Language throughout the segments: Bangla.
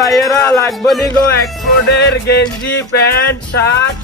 ভাইয়েরা লাগবে নি গো এক্সপোর্টের গেঞ্জি প্যান্ট শার্ট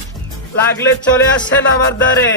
লাগলে চলে আসেন আমার দ্বারে।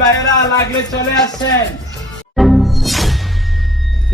ভাইয়েরা লাগলে চলে আসেন।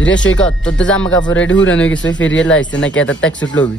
রে সৈকত তোর তো জামা কাপড় রেডি হুরানো গেছে ফেরিয়ে লাইছে নাকি এত ট্যাক্স উঠ লবি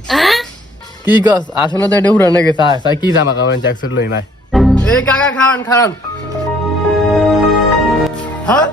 কি কস আসলে তো এটা উড়ানো গেছে তাই কি জামা কাপড় জ্যাকসুট লই নাই এই কাকা খান হ্যাঁ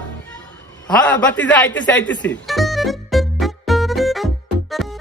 হ্যাঁ বাতিজা আইতেছি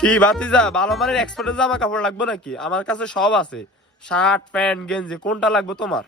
কি বাতিজা ভালো মানের এক্সপোর্টের জামা কাপড় লাগবে নাকি? আমার কাছে সব আছে, শার্ট প্যান্ট গেঞ্জি, কোনটা লাগবে তোমার?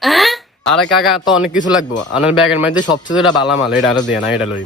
আরে কাকা তো অনেক কিছু লাগবো আমার ব্যাগের মধ্যে সবচেয়ে ভালো মাল এটা আরো দিয়ে না এটা লই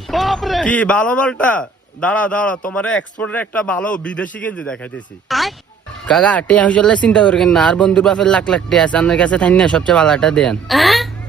কি ভালো মালটা? দাঁড়া তোমার এক্সপোর্টের একটা ভালো বিদেশি গেঞ্জি দেখাইতেছি। কাকা টিয়া হইলে চিন্তা করবেন না, আর বন্ধুর বাপের লাখ লাখ টিয়া আছে আপনার কাছে থাই না, সবচেয়ে ভালোটা দেন।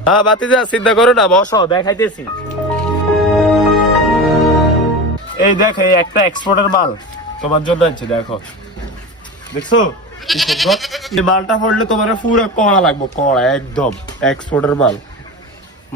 হ্যাঁ বাতিজা চিন্তা করো না, বসো দেখাইতেছি। এই দেখ এই একটা এক্সপোর্টের মাল তোমার জন্য আনছি, দেখো দেখছো কি সুন্দর। এই মালটা পড়লে তোমার পুরো কড়া লাগবে, কড়া একদম এক্সপোর্টের মাল।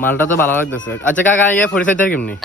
মালটা তো ভালো লাগতেছে। আচ্ছা কাকা ইয়ে পরিচয়টা কেমনি?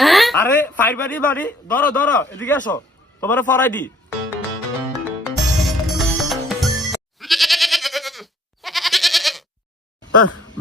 আরে ফাইবারি বাড়ি ধরো এদিকে আসো, তোমার ফরাই দি।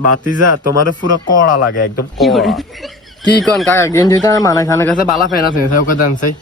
বাতিজা তোমার পুরো কড়া লাগে একদম কড়া। কি কোন কাকা গেঞ্জিটা মানে খানের কাছে বালা ফ্যান আছে ওকে দেন চাই।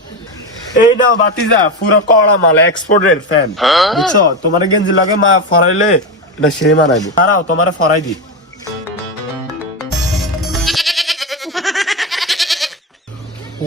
এই নাও বাতিজা পুরো কড়া মাল এক্সপোর্টের ফ্যান, বুঝছো? তোমার গেঞ্জি লাগে মা ফরাইলে এটা সে মানাইবো। দাঁড়াও তোমার ফরাই দি।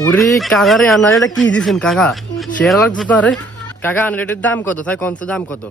ওরে কাকা রে আনার এটা কি দিছেন কাকা? শেয়ার লাগতো তো। আরে কাকা আনার এটার দাম কত? তাই কোন দাম কত?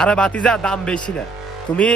আরে বাতিজা দাম বেশি না, তুমি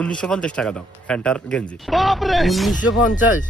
1950 টাকা দাও ফ্যান্টার গেঞ্জি। 1950?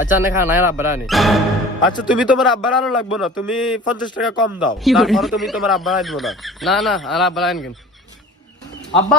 আচ্ছা না খানা আব্বার আনি। আচ্ছা তুমি তোমার আব্বার আনো লাগবে না, তুমি 50 টাকা কম দাও, তারপরে তুমি তোমার আব্বার আনবো না। না আর আব্বার আনি কেন? আব্বা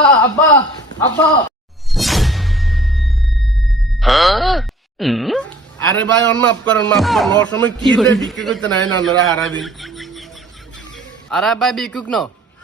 আরে ভাই মাফ করেন ওর সময় কি বিক্রি করতে নাই না আপনারা হারাবি। আর আব্বাই বিকুক ন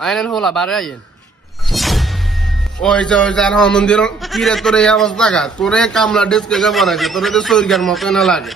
আইনেন হলা বারে আইন। ওই আর মন্দির কি রে তোর এই অবস্থা গা? তোরে কামলা ডেস্কে যাবো নাকি? তোরে তো শরীর মতো না লাগে।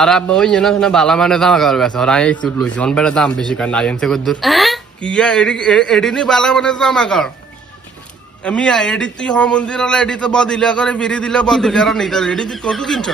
আর আব্বা ওই না বালা মানে জামা কাপড় বেছে আর এই চুট লইছি অন বেড়ে দাম বেশি কারণ আইনছে কদ্দুর কি এডিনি বালা মানে জামা কর আমি এডি তুই মন্দির হলে এডি তো বদিলা করে ফিরি দিলে বদিলার নিতে এডি তুই কত কিনছ?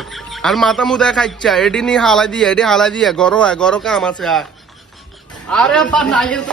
আর মাথা মুদা খাইছা এডি নি হালা দিয়ে এডি হালা দিয়ে গরো কাম আছে। আরে আব্বা নাইল তো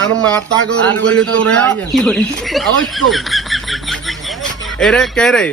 আর মাথা গরম করলি তোরে ওই তো এরে কে রে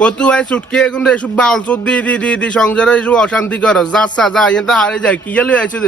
কত ভাই ছুটকি এখন এসব বাল চোদ দিয়ে সংসারে এসব অশান্তি করো। যা এতে হারে যায় কি জালি আইছো